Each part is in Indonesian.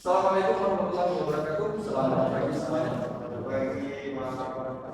Assalamualaikum warahmatullahi wabarakatuh. Selamat pagi semuanya. Bagi Mas,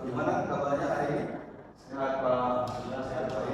gimana kabarnya hari ini? Sehat Pak? Sehat Pak.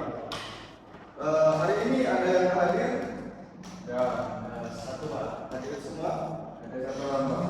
Hari ini ada yang hadir? Ya, satu Pak. Hadir semua? Ada satu orang Pak.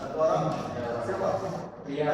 Satu orang? Ya. Siapa? Ria.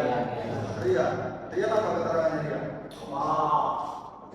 Ria. Ria apa keterangannya Ria?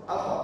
Apa?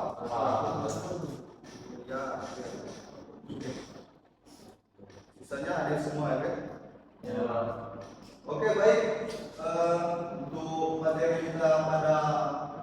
Ya. Sisanya hadir semua ya kan? Ya. Oke baik. Untuk materi kita pada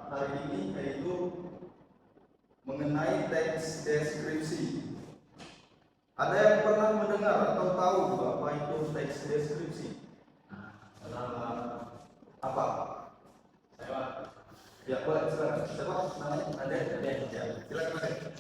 hari ini yaitu mengenai teks deskripsi. Ada yang pernah mendengar atau tahu apa itu teks deskripsi? Apa? Saya. Ya boleh silakan. Siapa namanya? Ada. Ya. Silakan ada.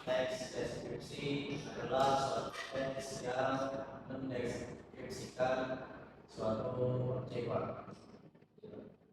Teks deskripsi adalah suatu teks yang mendeskripsikan suatu objek.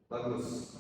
Bagus.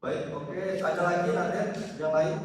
Baik, oke. Ada lagi nanti yang lain?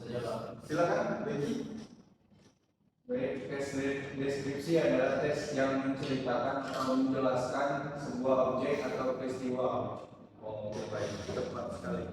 Saja Pak. Silakan, Becky. Baik, teks deskripsi adalah teks yang menceritakan atau menjelaskan sebuah objek atau peristiwa. Oh, baik, tepat sekali.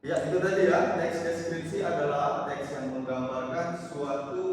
Ya, itu tadi ya. Teks deskripsi adalah teks yang menggambarkan suatu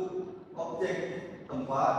objek, tempat,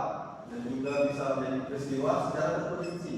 dan juga bisa menjadi peristiwa secara terperinci.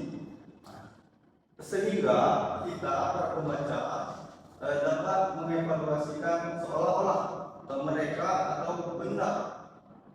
Sehingga kita para pembaca dapat mengevaluasikan seolah-olah mereka atau benda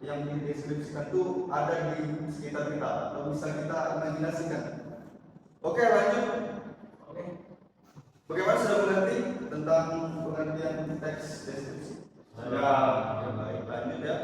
yang dideskripsikan itu ada di sekitar kita atau bisa kita imajinasikan. Oke, lanjut. Oke. Bagaimana sudah mengerti tentang pengertian teks deskripsi? Ya, Baik, lanjut ya.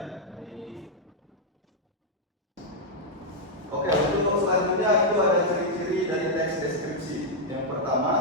Oke, untuk selanjutnya itu ada ciri-ciri dari teks deskripsi. Yang pertama,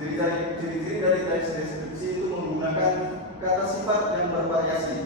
ciri-ciri dari teks deskripsi itu menggunakan kata sifat yang bervariasi.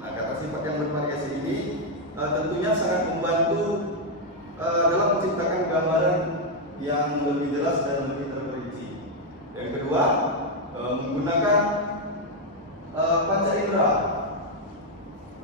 Nah, kata sifat yang bervariasi ini tentunya sangat membantu dalam menciptakan gambaran yang lebih jelas dan lebih terperinci. Yang kedua, menggunakan panca indera.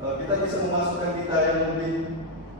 Kita bisa memasukkan detail yang lebih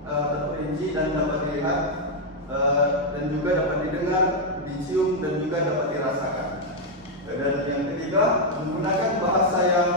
terperinci dan dapat dilihat dan juga dapat didengar, dicium dan juga dapat dirasakan. Dan yang ketiga, menggunakan bahasa yang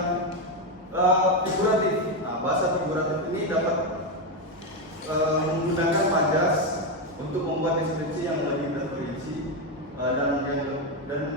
figuratif. Nah, bahasa figuratif ini dapat menggunakan majas untuk membuat deskripsi yang lebih terperinci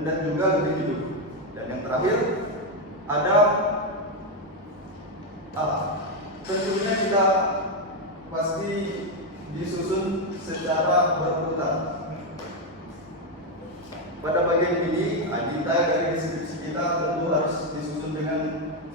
dan juga lebih hidup. Dan yang terakhir ada tentunya kita pasti disusun secara berurutan. Pada bagian ini, detail dari deskripsi kita tentu harus disusun dengan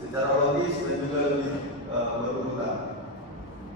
secara logis dan juga lebih berurutan.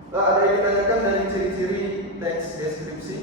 Ada yang ditanyakan dari ciri-ciri teks deskripsi?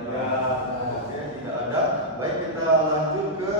Tidak ada. Baik, kita lanjut ke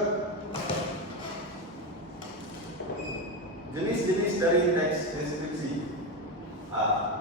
jenis-jenis dari teks deskripsi.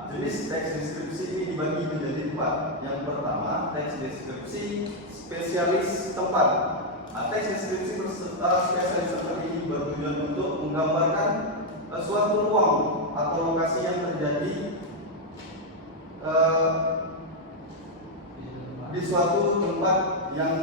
Jenis teks deskripsi ini dibagi menjadi 4. Yang pertama, teks deskripsi spesialis tempat. Teks deskripsi spesialis tempat ini bertujuan untuk menggambarkan suatu ruang atau lokasi yang terjadi di suatu tempat yang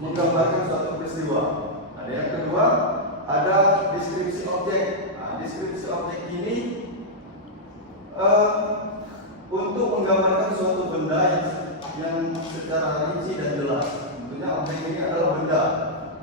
menggambarkan suatu peristiwa. Ada yang kedua, ada deskripsi objek. Deskripsi objek ini untuk menggambarkan suatu benda yang secara rinci dan jelas. Tentunya objek ini adalah benda.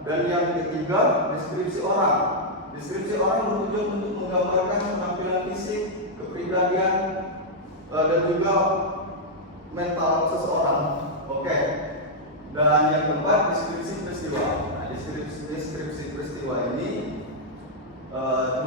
Dan yang ketiga, deskripsi orang. Deskripsi orang bertujuan untuk menggambarkan penampilan fisik, kepribadian, dan juga mental seseorang. Oke. Dan yang keempat, deskripsi peristiwa. Deskripsi peristiwa ini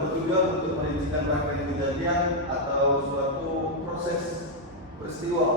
bertujuan untuk merincikan rangkaian kejadian atau suatu proses peristiwa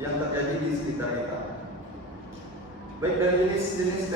yang terjadi di sekitar kita. Baik, dari jenis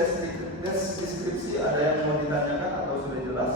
deskripsi ada yang mau ditanyakan atau sudah jelas?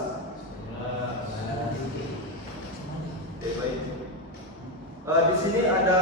Oke, baik. Di sini ada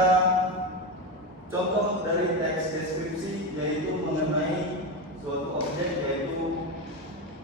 contoh dari teks deskripsi yaitu mengenai suatu objek yaitu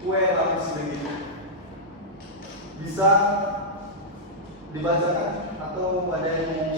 kue lapis legit. Bisa dibacakan atau atau ada yang mau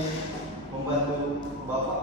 membantu Bapak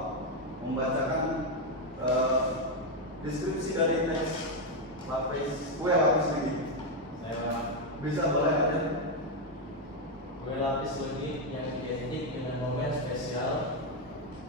membacakan deskripsi dari teks kue lapis legit? Saya Bisa boleh ada? kue lapis legit yang identik dengan momen spesial.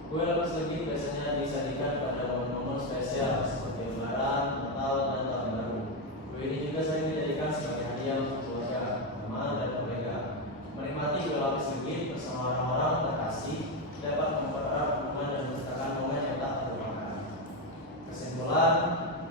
Kue lapis legit biasanya disajikan pada momen-momen spesial seperti Lebaran, Natal, dan Tahun Baru. Kue ini juga sering dijadikan sebagai hadiah untuk keluarga, teman, dan kolega. Menikmati kue lapis legit bersama orang-orang terkasih dapat mempererat hubungan dan menciptakan momen yang tak terlupakan. Kesimpulan,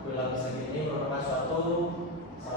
kue lapis legit ini merupakan salah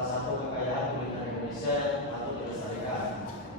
satu kekayaan kuliner Indonesia yang patut dilestarikan.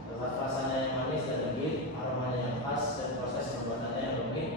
Terletak rasanya yang manis dan legit, aromanya yang khas, dan proses pembuatannya yang rumit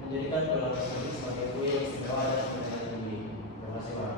menjadikan kue lapis legit sebagai kue yang istimewa dan berharga tinggi. Terima kasih, Pak.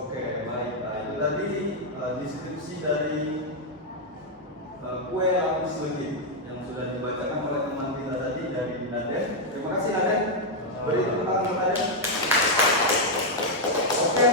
Oke, baik. Nah, itu tadi deskripsi dari kue lapis legit yang sudah dibacakan oleh teman kita tadi dari Naden. Terima kasih Naden. Beri tepuk tangan untuk Naden. Oke,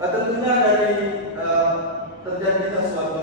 tentunya dari terjadinya suatu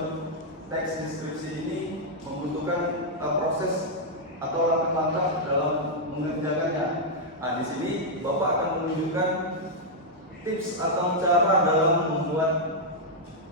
teks deskripsi ini membutuhkan proses atau langkah-langkah dalam mengerjakannya. Nah, di sini Bapak akan menunjukkan tips atau cara dalam membuat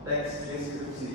teks deskripsi.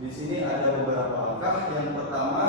Di sini ada beberapa langkah. Yang pertama,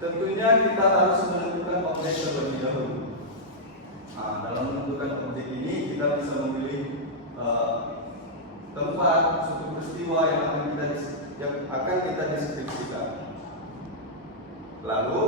tentunya kita harus menentukan objek terlebih dahulu. Nah, dalam menentukan objek ini kita bisa memilih tempat, suatu peristiwa yang akan kita deskripsikan. Lalu,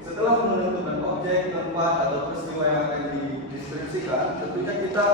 setelah menentukan objek, tempat, atau peristiwa yang akan dideskripsikan, tentunya kita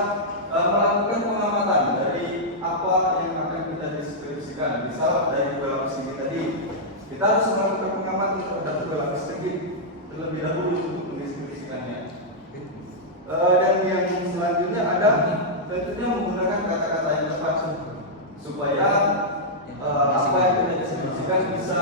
melakukan pengamatan dari apa yang akan kita deskripsikan. Misal dari kue lapis ini tadi, kita harus melakukan pengamatan terhadap kue lapis legit terlebih dahulu untuk mendeskripsikannya. Dan yang selanjutnya ada tentunya menggunakan kata-kata yang tepat supaya apa yang kita deskripsikan bisa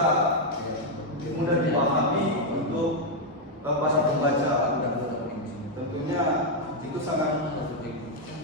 mudah dipahami untuk para pembaca. Tentunya itu sangat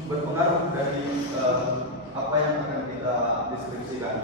berpengaruh dari apa yang akan kita deskripsikan.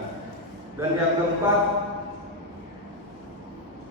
Dan yang keempat,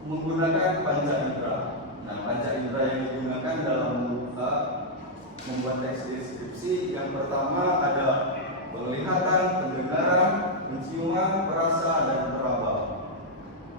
menggunakan panca indera. Nah, panca indera yang digunakan dalam membuat teks deskripsi yang pertama ada penglihatan, pendengaran, penciuman, perasa, dan meraba.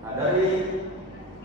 Nah, dari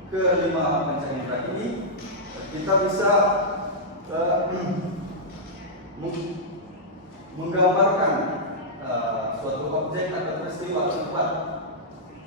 kelima panca indera ini kita bisa menggambarkan suatu objek atau peristiwa tempat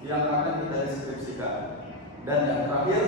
yang akan kita deskripsikan. Dan yang terakhir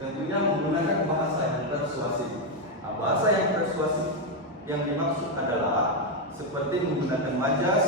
tentunya menggunakan bahasa yang persuasif. Nah, bahasa yang persuasif yang dimaksud adalah seperti menggunakan majas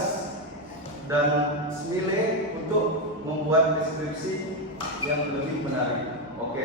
dan simile untuk membuat deskripsi yang lebih menarik. Oke,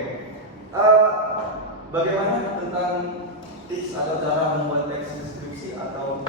bagaimana tentang tips atau cara membuat teks deskripsi, atau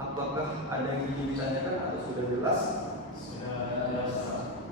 apakah ada yang ingin ditanyakan atau sudah jelas?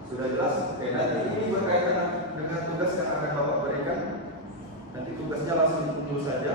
Sudah jelas. Oke, nanti ini berkaitan dengan tugas yang akan Bapak berikan. Nanti tugasnya langsung ditulis saja.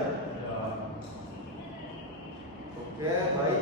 Oke, baik.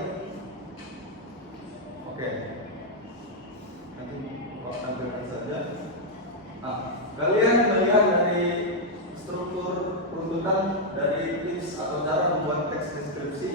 Oke, nanti Bapak tampilkan saja. Nah, kalian melihat dari struktur runtutan dari tips atau cara membuat teks deskripsi.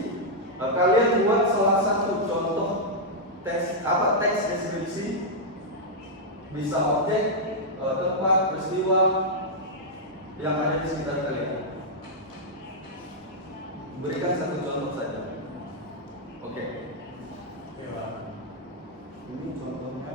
Kalian buat salah satu contoh teks deskripsi, bisa objek, tempat, peristiwa yang ada di sekitar kalian. Berikan satu contoh saja. Oke. Oke, Pak. Ini contohnya.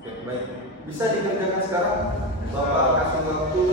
Oke, baik. Bisa dikerjakan sekarang. Bapak kasih waktu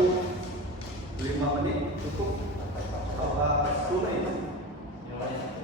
5 menit cukup. Bapak 10 menit.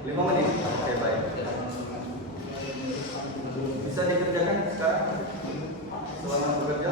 5 menit. Oke, baik. Bisa dikerjakan sekarang selama bekerja.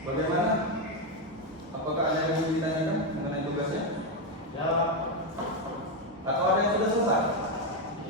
Bagaimana? Apakah ada yang ingin ditanyakan mengenai tugasnya? Ya, Atau ada yang sudah selesai?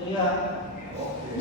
iya. Oke.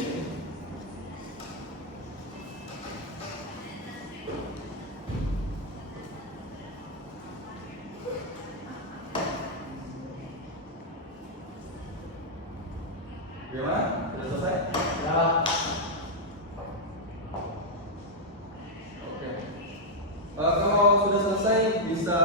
Kalau sudah selesai bisa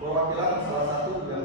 perwakilan salah satu yang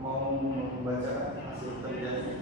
mau membaca hasil kerjanya.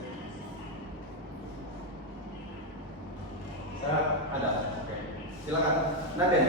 Saya Ada. Oke. Silakan. Naden.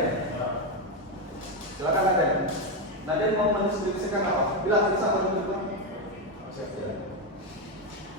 Silakan Naden. Naden mau mendeskripsikan apa? Bilang bisa menunjukkan. Siap ya.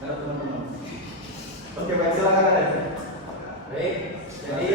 Ada teman-teman. Oke, baik, silakan Naden. baik. Jadi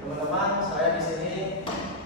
teman-teman, saya di sini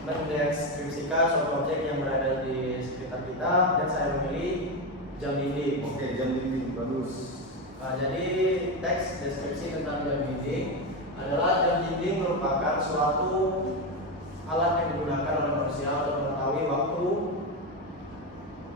mendeskripsikan suatu objek yang berada di sekitar kita dan saya memilih jam dinding. Oke, jam dinding bagus. Nah, jadi teks deskripsi tentang jam dinding adalah jam dinding merupakan suatu alat yang digunakan oleh manusia untuk mengetahui waktu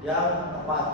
yang tepat.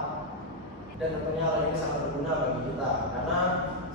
Dan tentunya alat ini sangat berguna bagi kita karena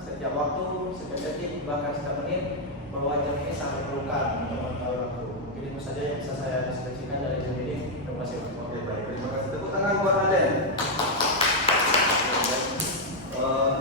setiap waktu, setiap detik, bahkan setiap menit bahwa jam ini sangat diperlukan untuk mengetahui waktu. Mungkin itu saja yang bisa saya deskripsikan dari jam dinding. Terima kasih. Oke, baik. Terima kasih. Tepuk tangan buat Naden.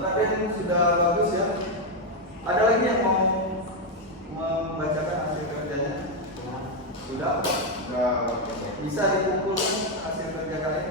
Naden sudah bagus ya. Ada lagi yang mau membacakan hasil kerjanya? Sudah. Bisa dikumpulkan hasil kerja kalian?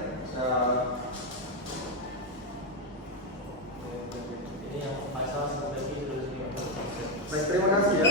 Ini yang pasal strategi itu. Baik, terima kasih ya.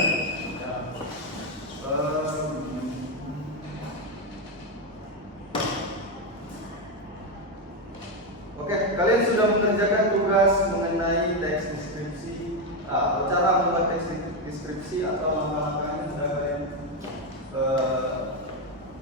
Oke, kalian sudah mengerjakan tugas mengenai teks deskripsi, cara membuat teks deskripsi atau langkah-langkahnya sudah kalian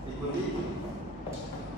ikuti.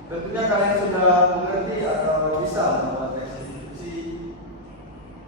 Tentunya kalian sudah mengerti atau bisa membuat teks deskripsi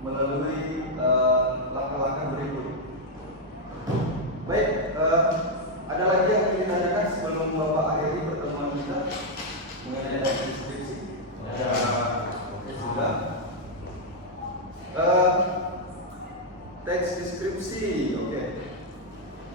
melalui langkah-langkah berikut. Baik, ada lagi yang ingin ditanyakan sebelum Bapak akhiri pertemuan kita mengenai teks deskripsi? Ya, oke, sudah. Teks deskripsi, oke.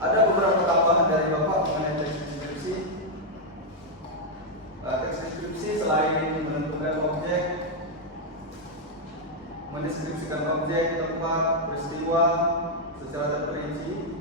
Ada beberapa tambahan dari Bapak mengenai teks deskripsi. Teks deskripsi selain menentukan objek, mendeskripsikan objek, tempat, peristiwa secara terperinci,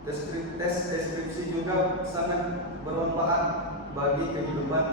tes deskripsi juga sangat bermanfaat bagi kehidupan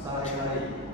sehari-hari.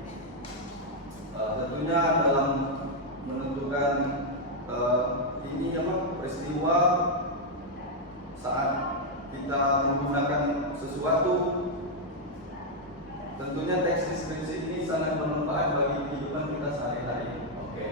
Tentunya dalam menentukan ini peristiwa saat kita menggunakan sesuatu, tentunya teks deskripsi ini sangat bermanfaat bagi kehidupan kita sehari-hari. Oke.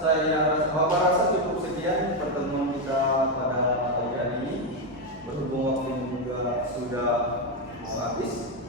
Saya rasa cukup sekian pertemuan kita pada pagi hari ini. Berhubung waktunya juga sudah habis.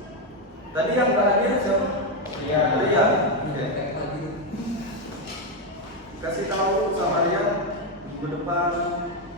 Tadi yang terakhir siapa? Rian. Oke. Kasih tahu sama Rian minggu depan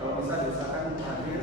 kalau bisa diusahakan hadir.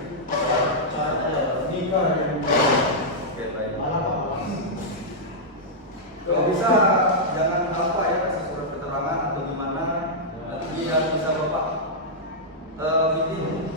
Oke, baik. Kalau bisa jangan apa ya, kasih surat keterangan atau gimana, nanti biar bisa Bapak meeting.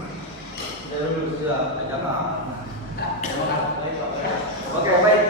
Ya dulu sudah, jangan. Oke, baik.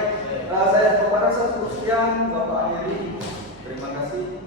Saya Bapak rasa cukup sekian, Bapak akhiri. Terima kasih.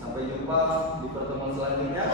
Sampai jumpa di pertemuan selanjutnya.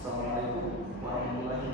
Assalamualaikum warahmatullahi wabarakatuh.